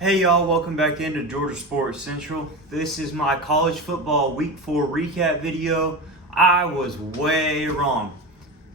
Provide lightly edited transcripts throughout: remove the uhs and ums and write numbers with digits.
Hey y'all, welcome back into Georgia Sports Central. This is my college football week 4 recap video. I was way wrong.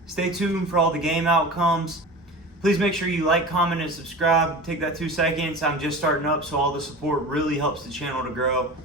Stay tuned for all the game outcomes. Please make sure you like, comment, and subscribe. Take that 2 seconds. I'm just starting up, so all the support really helps the channel to grow.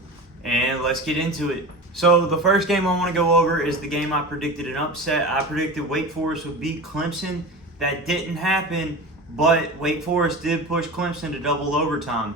And let's get into it. So the first game I want to go over is the game I predicted an upset. I predicted Wake Forest would beat Clemson. That didn't happen, but Wake Forest did push Clemson to double overtime.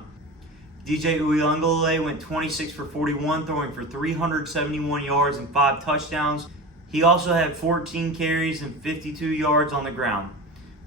DJ Uiagalelei went 26 for 41, throwing for 371 yards and 5 touchdowns. He also had 14 carries and 52 yards on the ground.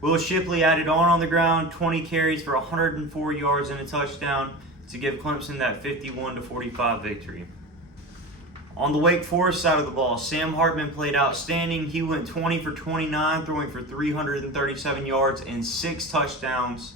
Will Shipley added on the ground, 20 carries for 104 yards and a touchdown to give Clemson that 51-45 victory. On the Wake Forest side of the ball, Sam Hartman played outstanding. He went 20 for 29, throwing for 337 yards and 6 touchdowns.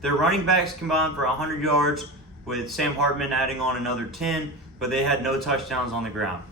Their running backs combined for 100 yards, with Sam Hartman adding on another 10, but they had no touchdowns on the ground.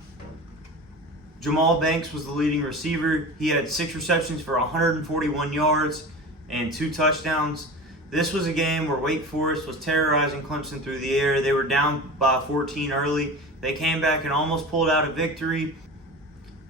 Jamal Banks was the leading receiver. He had 6 receptions for 141 yards and 2 touchdowns. This was a game where Wake Forest was terrorizing Clemson through the air. They were down by 14 early. They came back and almost pulled out a victory,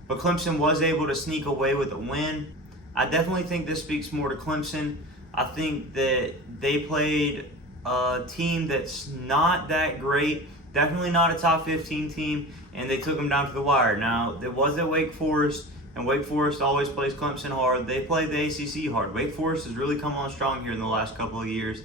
but Clemson was able to sneak away with a win. I definitely think this speaks more to Clemson. I think that they played a team that's not that great, definitely not a top 15 team, and they took them down to the wire. Now, it was at Wake Forest, and Wake Forest always plays Clemson hard. They played the ACC hard. Wake Forest has really come on strong here in the last couple of years.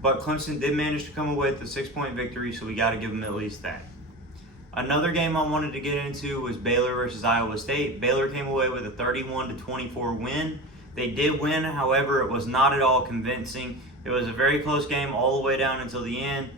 But Clemson did manage to come away with a 6-point victory, so we got to give them at least that. Another game I wanted to get into was Baylor versus Iowa State. Baylor came away with a 31-24 win. They did win, however, it was not at all convincing. It was a very close game all the way down until the end.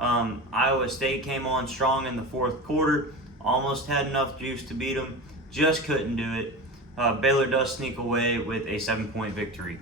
Iowa State came on strong in the fourth quarter, almost had enough juice to beat them, just couldn't do it. Baylor does sneak away with a 7-point victory.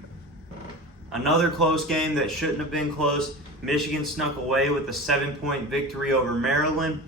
Another close game that shouldn't have been close. Michigan snuck away with a 7-point victory over Maryland.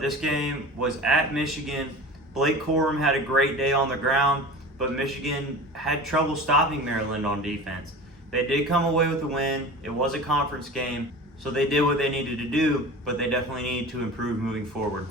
This game was at Michigan. Blake Corum had a great day on the ground, but Michigan had trouble stopping Maryland on defense. They did come away with a win. It was a conference game, so they did what they needed to do, but they definitely need to improve moving forward.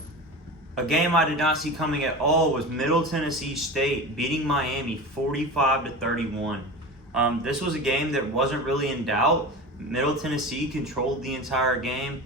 A game I did not see coming at all was Middle Tennessee State beating Miami 45-31. This was a game that wasn't really in doubt. Middle Tennessee controlled the entire game.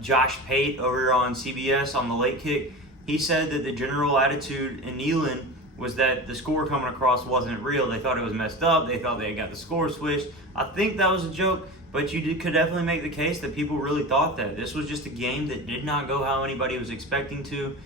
Josh Pate over on CBS on the late kick, he said that the general attitude in Neyland was that the score coming across wasn't real. They thought it was messed up. They thought they had got the score switched. I think that was a joke, but could definitely make the case that people really thought that. This was just a game that did not go how anybody was expecting to.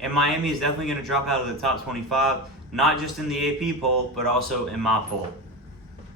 And Miami is definitely going to drop out of the top 25, not just in the AP poll, but also in my poll.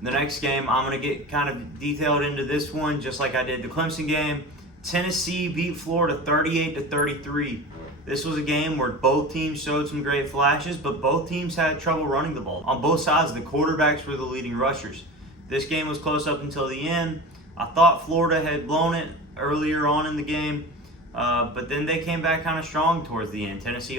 The next game, I'm going to get kind of detailed into this one, just like I did the Clemson game. Tennessee beat Florida 38-33. This was a game where both teams showed some great flashes, but both teams had trouble running the ball. On both sides, the quarterbacks were the leading rushers. This game was close up until the end. I thought Florida had blown it earlier on in the game, but then they came back kind of strong towards the end. Tennessee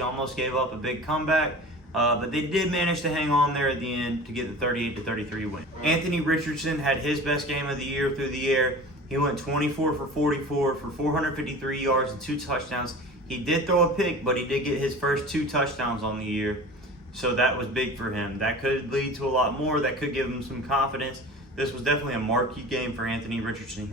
almost gave up a big comeback, but they did manage to hang on there at the end to get the 38-33 win. Anthony Richardson had his best game of the year through the air. He went 24 for 44 for 453 yards and 2 touchdowns. He did throw a pick, but he did get his first 2 touchdowns on the year, so that was big for him. That could lead to a lot more. That could give him some confidence. This was definitely a marquee game for Anthony Richardson. He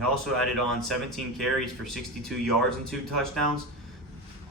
also added on 17 carries for 62 yards and 2 touchdowns.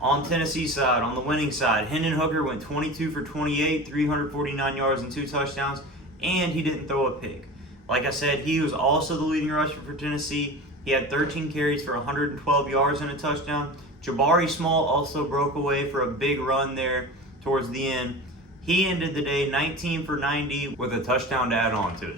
On Tennessee's side, on the winning side, Hendon Hooker went 22 for 28, 349 yards and 2 touchdowns, and he didn't throw a pick. Like I said, he was also the leading rusher for Tennessee. He had 13 carries for 112 yards and a touchdown. Jabari Small also broke away for a big run there towards the end. He ended the day 19 for 90 with a touchdown to add on to it.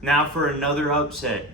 Now for another upset.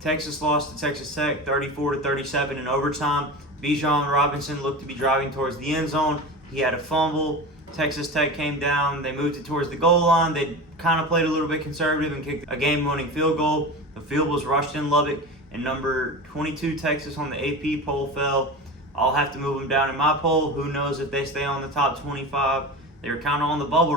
Texas lost to Texas Tech 34-37 in overtime. Bijan Robinson looked to be driving towards the end zone. He had a fumble. Texas Tech came down. They moved it towards the goal line. They kind of played a little bit conservative and kicked a game-winning field goal. The field was rushed in Lubbock, and number 22 Texas on the AP poll fell. I'll have to move them down in my poll. Who knows if they stay on the top 25. They're kind of on the bubble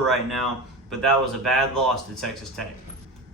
right now, but that was a bad loss to Texas Tech.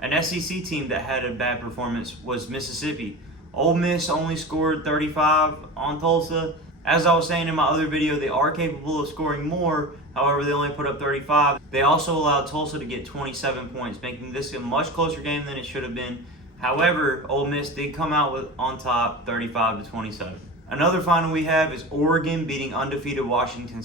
An SEC team that had a bad performance was Mississippi. Ole Miss only scored 35 on Tulsa. As I was saying in my other video, they are capable of scoring more. However, they only put up 35. They also allowed Tulsa to get 27 points, making this a much closer game than it should have been. However, Ole Miss did come out on top, 35-27. Another final we have is Oregon beating undefeated Washington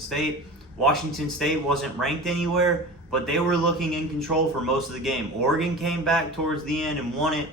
State. Washington State wasn't ranked anywhere, but they were looking in control for most of the game. Oregon came back towards the end and won it,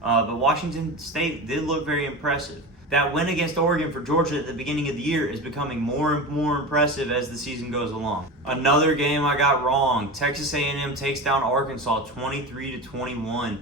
but Washington State did look very impressive. That win against Oregon for Georgia at the beginning of the year is becoming more and more impressive as the season goes along. Another game I got wrong. Texas A&M takes down Arkansas 23-21.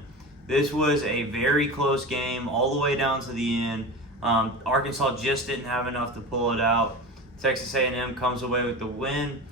This was a very close game all the way down to the end. Arkansas just didn't have enough to pull it out. Texas A&M comes away with the win.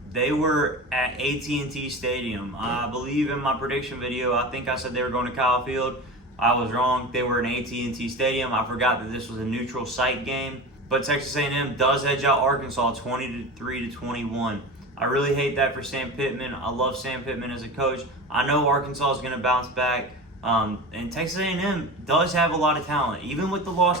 They were at AT&T Stadium. I believe in my prediction video, I think I said they were going to Kyle Field. I was wrong. They were in AT&T Stadium. I forgot that this was a neutral site game. But Texas A&M does edge out Arkansas 23-21. I really hate that for Sam Pittman. I love Sam Pittman as a coach. I know Arkansas is going to bounce back. And Texas A&M does have a lot of talent. Even with the loss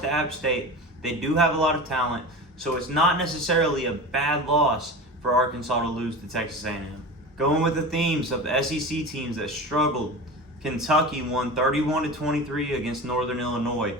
to App State, they do have a lot of talent. So it's not necessarily a bad loss for Arkansas to lose to Texas A&M. Going with the themes of the SEC teams that struggled, Kentucky won 31-23 against Northern Illinois.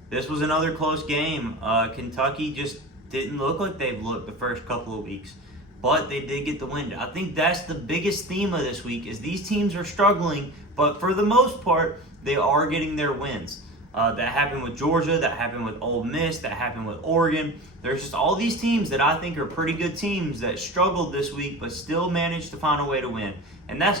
This was another close game. Kentucky just didn't look like they've looked the first couple of weeks, but they did get the win. I think that's the biggest theme of this week is these teams are struggling, but for the most part, they are getting their wins. That happened with Georgia, that happened with Ole Miss, that happened with Oregon. There's just all these teams that I think are pretty good teams that struggled this week but still managed to find a way to win. And that's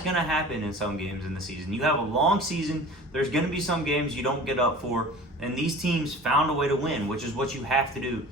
going to happen in some games in the season. You have a long season, there's going to be some games you don't get up for, and these teams found a way to win, which is what you have to do.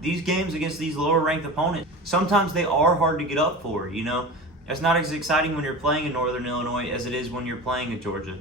These games against these lower ranked opponents, sometimes they are hard to get up for, you know. It's not as exciting when you're playing in Northern Illinois as it is when you're playing at Georgia.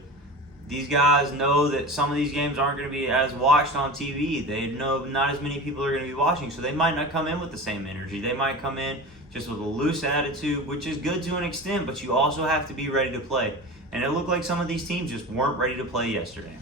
These guys know that some of these games aren't going to be as watched on TV. They know not as many people are going to be watching, so they might not come in with the same energy. They might come in just with a loose attitude, which is good to an extent, but you also have to be ready to play. And it looked like some of these teams just weren't ready to play yesterday.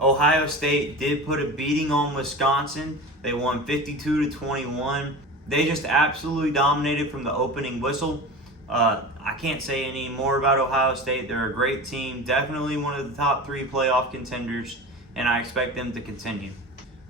Ohio State did put a beating on Wisconsin. They won 52-21. They just absolutely dominated from the opening whistle. I can't say any more about Ohio State. They're a great team, definitely one of the top 3 playoff contenders, and I expect them to continue.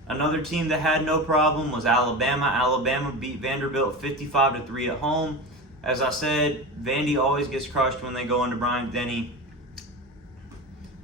Another team that had no problem was Alabama. Alabama beat Vanderbilt 55-3 at home. As I said, Vandy always gets crushed when they go into Bryant-Denny,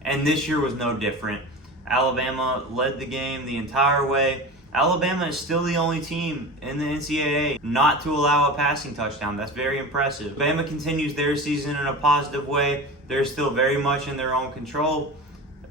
and this year was no different. Alabama led the game the entire way. Alabama is still the only team in the NCAA not to allow a passing touchdown. That's very impressive. Alabama continues their season in a positive way. They're still very much in their own control.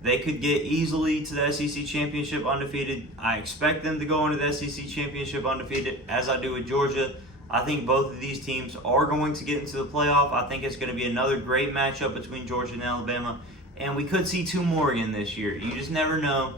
They could get easily to the SEC Championship undefeated. I expect them to go into the SEC Championship undefeated, as I do with Georgia. I think both of these teams are going to get into the playoff. I think it's going to be another great matchup between Georgia and Alabama. And we could see 2 more again this year. You just never know.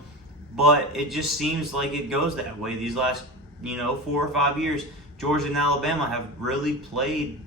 But it just seems like it goes that way. These last, 4 or 5 years, Georgia and Alabama have really played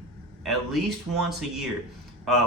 at least once a year,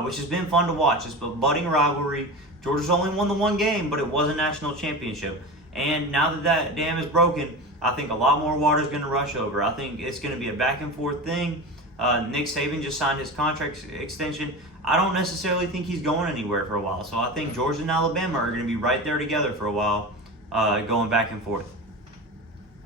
which has been fun to watch. It's a budding rivalry. Georgia's only won the 1 game, but it was a national championship. And now that that dam is broken, I think a lot more water is going to rush over. I think it's going to be a back and forth thing. Nick Saban just signed his contract extension. I don't necessarily think he's going anywhere for a while. So I think Georgia and Alabama are going to be right there together for a while. Going back and forth.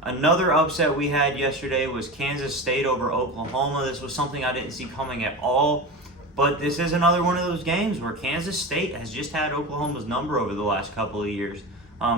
Another upset we had yesterday was Kansas State over Oklahoma. This was something I didn't see coming at all. But this is another one of those games where Kansas State has just had Oklahoma's number over the last couple of years.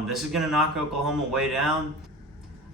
This is going to knock Oklahoma way down.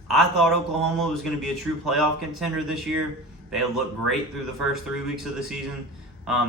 I thought Oklahoma was going to be a true playoff contender this year. They had looked great through the first 3 weeks of the season.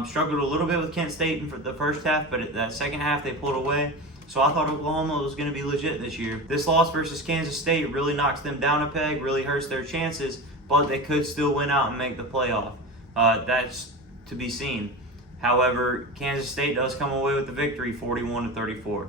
Struggled a little bit with Kent State in the first half, but at that second half they pulled away. So I thought Oklahoma was going to be legit this year. This loss versus Kansas State really knocks them down a peg, really hurts their chances, but they could still win out and make the playoff. That's to be seen. However, Kansas State does come away with the victory, 41-34.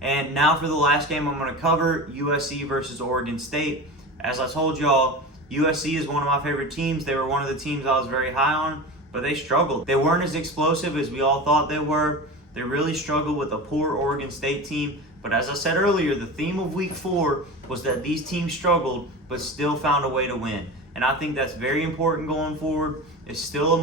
And now for the last game I'm going to cover, USC versus Oregon State. As I told y'all, USC is one of my favorite teams. They were one of the teams I was very high on. but they struggled. They weren't as explosive as we all thought they were. They really struggled with a poor Oregon State team. But as I said earlier, the theme of week 4 was that these teams struggled but still found a way to win. And I think that's very important going forward. It's still a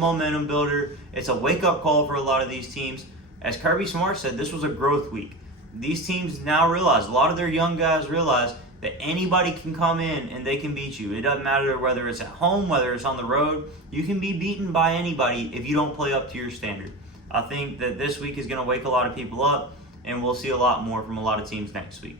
momentum builder. It's a wake-up call for a lot of these teams. As Kirby Smart said, this was a growth week. These teams now realize, a lot of their young guys realize that anybody can come in and they can beat you. It doesn't matter whether it's at home, whether it's on the road. You can be beaten by anybody if you don't play up to your standard. I think that this week is going to wake a lot of people up, and we'll see a lot more from a lot of teams next week.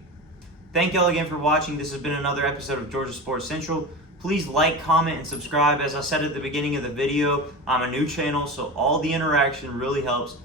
Thank y'all again for watching. This has been another episode of Georgia Sports Central. Please like, comment, and subscribe. As I said at the beginning of the video, I'm a new channel, so all the interaction really helps.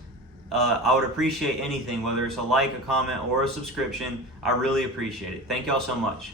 I would appreciate anything, whether it's a like, a comment, or a subscription. I really appreciate it. Thank y'all so much.